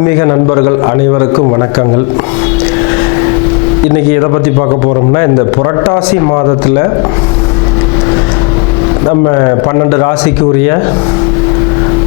ஆன்மீக நண்பர்கள் அனைவருக்கும் வணக்கங்கள். இன்றைக்கி எதை பற்றி பார்க்க போகிறோம்னா, இந்த புரட்டாசி மாதத்தில் நம்ம 12 ராசிக்கு உரிய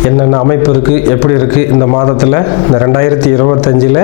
என்னென்ன அமைப்பு இருக்குது, எப்படி இருக்குது, இந்த மாதத்தில் இந்த 2025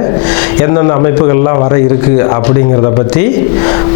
எந்தெந்த அமைப்புகள்லாம் வர இருக்குது அப்படிங்கிறத பற்றி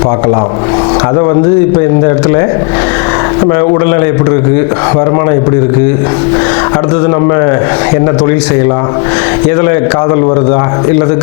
பார்க்கலாம். அதை இப்போ இந்த இடத்துல நம்ம உடல்நிலை எப்படி இருக்குது, வருமானம் எப்படி இருக்குது, அடுத்தது நம்ம என்ன தொழில் செய்யலாம், எதில் காதல் வருதா, இல்லது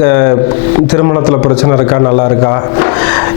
திருமணத்தில் பிரச்சனை இருக்கா, நல்லா இருக்கா,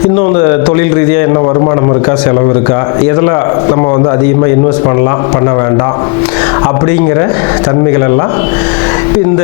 இன்னும் இந்த தொழில் ரீதியாக என்ன வருமானம் இருக்கா, செலவு இருக்கா, எதில் நம்ம அதிகமாக இன்வெஸ்ட் பண்ணலாம், பண்ண வேண்டாம் அப்படிங்கிற தன்மைகள் எல்லாம் இந்த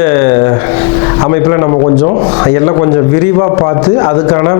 அமைப்பில் நம்ம கொஞ்சம் விரிவாக பார்த்து அதுக்கான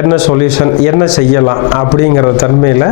என்ன சொல்யூஷன், என்ன செய்யலாம் அப்படிங்கிற தன்மையில்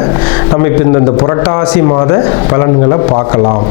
நம்ம இப்போ இந்த புரட்டாசி மாத பலன்களை பார்க்கலாம்.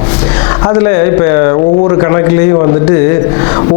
அதில் இப்போ ஒவ்வொரு கணக்குலேயும்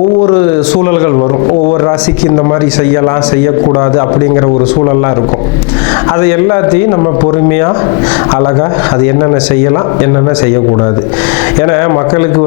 ஒவ்வொரு சூழல்கள் வரும். ஒவ்வொரு ராசிக்கு இந்த மாதிரி செய்யலாம், செய்யக்கூடாது அப்படிங்கிற ஒரு சூழல்லாம் இருக்கும். அது எல்லாத்தையும் நம்ம பொறுமையாக அழகாக அது என்னென்ன செய்யலாம், என்னென்ன செய்யக்கூடாது. ஏன்னா மக்களுக்கு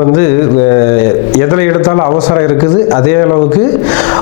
எதில் எடுத்தாலும் அவசரம் இருக்குது, அதே அளவுக்கு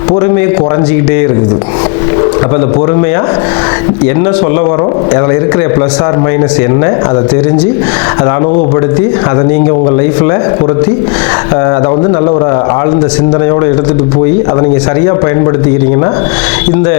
பொறுமையை குறைஞ்சிக்கிட்டே இருக்குது. அப்போ அந்த பொறுமையாக என்ன சொல்ல வரோம், அதில் இருக்கிற ப்ளஸ் ஆர் மைனஸ் என்ன, அதை தெரிஞ்சு அதை அனுபவப்படுத்தி அதை நீங்கள் உங்கள் லைஃப்பில் பொருத்தி அதை நல்ல ஒரு ஆழ்ந்த சிந்தனையோடு எடுத்துகிட்டு போய் அதை நீங்கள் சரியாக பயன்படுத்திக்கிறீங்கன்னா இந்த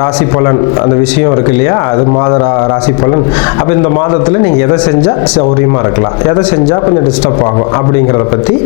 ராசி பலன் அந்த விஷயம் இருக்கு இல்லையா, அது மாத ராசி பலன். அப்போ இந்த மாதத்தில் நீங்கள் எதை செஞ்சால் சௌரியமாக இருக்கலாம், எதை செஞ்சால் கொஞ்சம் டிஸ்டர்ப் ஆகும் அப்படிங்கிறத பற்றி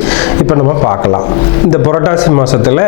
இப்போ நம்ம பார்க்கலாம். இந்த புரட்டாசி மாதத்தில்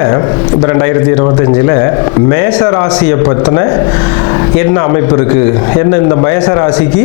இப்போ 2025 மேச ராசியை பற்றின என்ன அமைப்பு இருக்குது, என்ன இந்த மேச ராசிக்கு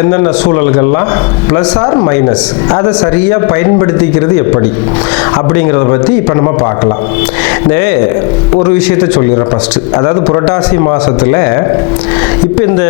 என்னென்ன சூழல்கள்லாம் ப்ளஸ் ஆர் மைனஸ், அதை சரியாக பயன்படுத்திக்கிறது எப்படி அப்படிங்கிறத பற்றி இப்போ நம்ம பார்க்கலாம். இந்த ஒரு விஷயத்தை சொல்லிடுறேன் ஃபஸ்ட்டு. அதாவது புரட்டாசி மாதத்தில் இப்போ இந்த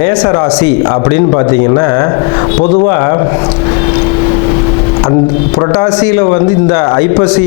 மேச ராசி அப்படின்னு பார்த்தீங்கன்னா பொதுவாக புரட்டாசியில் இந்த ஐப்பசி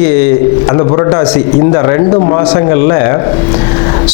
அந்த புரட்டாசி இந்த 2 மாதங்களில்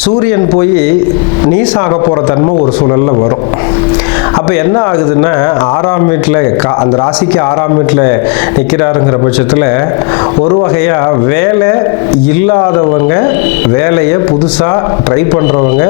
சூரியன் போய் நீசாக போகிற தன்மை ஒரு சூழலில் வரும். அப்போ என்ன ஆகுதுன்னா 6ஆம் வீட்டில் அந்த ராசிக்கு 6ஆம் வீட்டில் நிற்கிறாருங்கிற பட்சத்தில் ஒரு வகையாக வேலை இல்லாதவங்க வேலையை புதுசாக ட்ரை பண்ணுறவங்க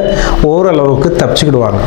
ஓரளவுக்கு தப்பிச்சுக்கிடுவாங்க.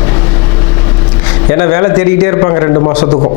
ஏன்னா வேலை தேடிக்கிட்டே இருப்பாங்க 2 மாதத்துக்கும்.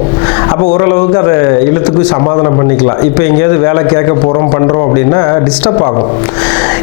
அப்போ ஓரளவுக்கு அதை இழுத்துக்கு சமாதானம் பண்ணிக்கலாம். இப்போ எங்கேயாவது வேலை கேட்க போகிறோம் பண்ணுறோம் அப்படின்னா டிஸ்டர்ப் ஆகும்.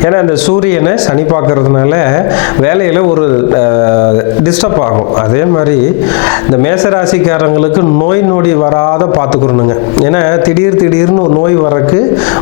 ஏன்னா இந்த சூரியனை சனி பார்க்கறதுனால வேலையில் ஒரு டிஸ்டர்ப் ஆகும். அதே மாதிரி இந்த மேசராசிக்காரங்களுக்கு நோய் நொடி வராத பார்த்துக்கிறணுங்க. ஏன்னா திடீர்னு ஒரு நோய் வரக்கு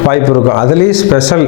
வாய்ப்பு இருக்கும். அதுலேயும் ஸ்பெஷல்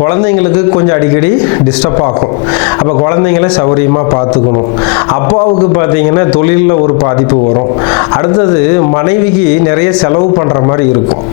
குழந்தைங்களுக்கு கொஞ்சம் அடிக்கடி டிஸ்டர்ப் ஆகும். அப்போ குழந்தைங்கள சௌரியமாக பார்த்துக்கணும். அப்பாவுக்கு பார்த்தீங்கன்னா தொழிலில் ஒரு பாதிப்பு வரும். அடுத்தது மனைவிக்கு நிறைய செலவு பண்ணுற மாதிரி இருக்கும்.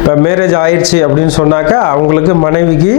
இப்போ மேரேஜ் ஆயிடுச்சு அப்படின்னு சொன்னாக்கா அவங்களுக்கு மனைவிக்கு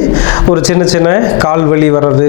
ஒரு சின்ன கால் வலி வர்றது,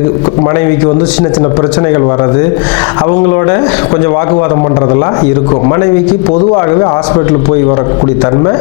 மனைவிக்கு சின்ன பிரச்சனைகள் வர்றது, அவங்களோட கொஞ்சம் வாக்குவாதம் பண்ணுறதெல்லாம் இருக்கும். மனைவிக்கு பொதுவாகவே ஹாஸ்பிட்டல் போய் வரக்கூடிய தன்மை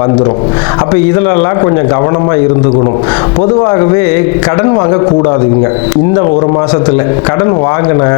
வந்துடும். அப்போ இதிலெல்லாம் கொஞ்சம் கவனமாக இருந்துக்கணும். பொதுவாகவே கடன் வாங்கக்கூடாதுங்க. இந்த ஒரு மாதத்தில் கடன் வாங்கினா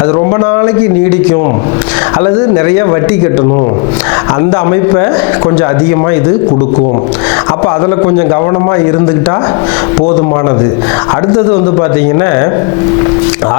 அது ரொம்ப நாளைக்கு நீடிக்கும் அல்லது நிறைய வட்டி கட்டணும், அந்த அமைப்பை கொஞ்சம் அதிகமாக இது கொடுக்கும். அப்போ அதில் கொஞ்சம் கவனமாக இருந்துக்கிட்டா போதுமானது. அடுத்தது பார்த்தீங்கன்னா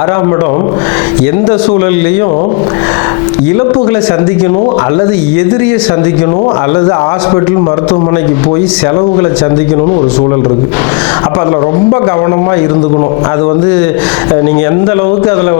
6ஆம் இடம் எந்த சூழல்லையும் இழப்புகளை சந்திக்கணும் அல்லது எதிரியை சந்திக்கணும் அல்லது ஹாஸ்பிட்டல் மருத்துவமனைக்கு போய் செலவுகளை சந்திக்கணும்னு ஒரு சூழல் இருக்குது. அப்போ அதில் ரொம்ப கவனமாக இருந்துக்கணும். அது நீங்கள் எந்த அளவுக்கு அதில்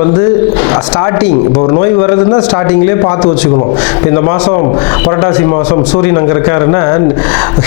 ஸ்டார்டிங் இப்போ ஒரு நோய் வருதுன்னா ஸ்டார்டிங்லேயே பார்த்து வச்சுக்கணும். இப்போ இந்த மாதம் புரட்டாசி மாதம் சூரியன் அங்கே இருக்காருன்னா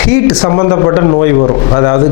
ஹீட் சம்மந்தப்பட்ட நோய் வரும். அதாவது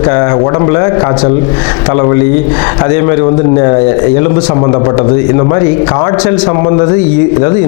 உடம்புல காய்ச்சல், தலைவலி, அதே மாதிரி எலும்பு சம்பந்தப்பட்டது, இந்த மாதிரி காய்ச்சல் சம்பந்தது. அதாவது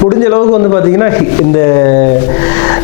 முடிஞ்ச அளவுக்கு பார்த்தீங்கன்னா இந்த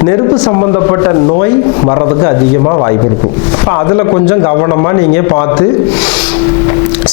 நெருப்பு சம்பந்தப்பட்ட நோய் வர்றதுக்கு அதிகமாக வாய்ப்பு இருக்கும். அப்போ அதில் கொஞ்சம் கவனமாக நீங்கள் பார்த்து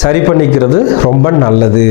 சரி பண்ணிக்கிறது ரொம்ப நல்லது.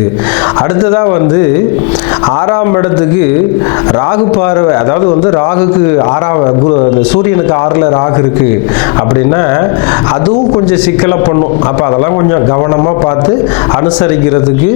அடுத்ததாக வந்து 6ஆம் இடத்துக்கு ராகு பார்வை, அதாவது வந்து ராகுக்கு சூரியனுக்கு 6ல் ராகு இருக்கு அப்படின்னா அதுவும் கொஞ்சம் சிக்கலை பண்ணும். அப்போ அதெல்லாம் கொஞ்சம் கவனமாக பார்த்து அனுசரிக்கிறதுக்கு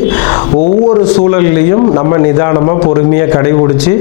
ஒவ்வொரு சூழல்லையும் நம்ம நிதானமாக பொறுமையாக கடைபிடிச்சு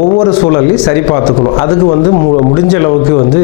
ஒவ்வொரு சூழல்லையும் சரி பார்த்துக்கணும். அதுக்கு வந்து முடிஞ்ச அளவுக்கு வந்து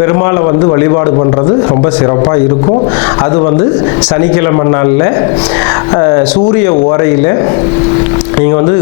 பெருமாளை வந்து வழிபாடு பண்ணுறது ரொம்ப சிறப்பாக இருக்கும். அது வந்து சனிக்கிழமை நாளில் சூரிய ஓரையில் நீங்கள் வந்து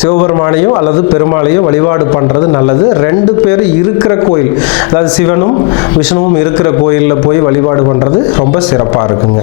சிவபெருமானையும் அல்லது பெருமாளையும் வழிபாடு பண்ணுறது நல்லது. 2 பேர் இருக்கிற கோயில், அதாவது சிவனும் விஷ்ணுவும் இருக்கிற கோயிலில் போய் வழிபாடு பண்ணுறது ரொம்ப சிறப்பாக இருக்குங்க.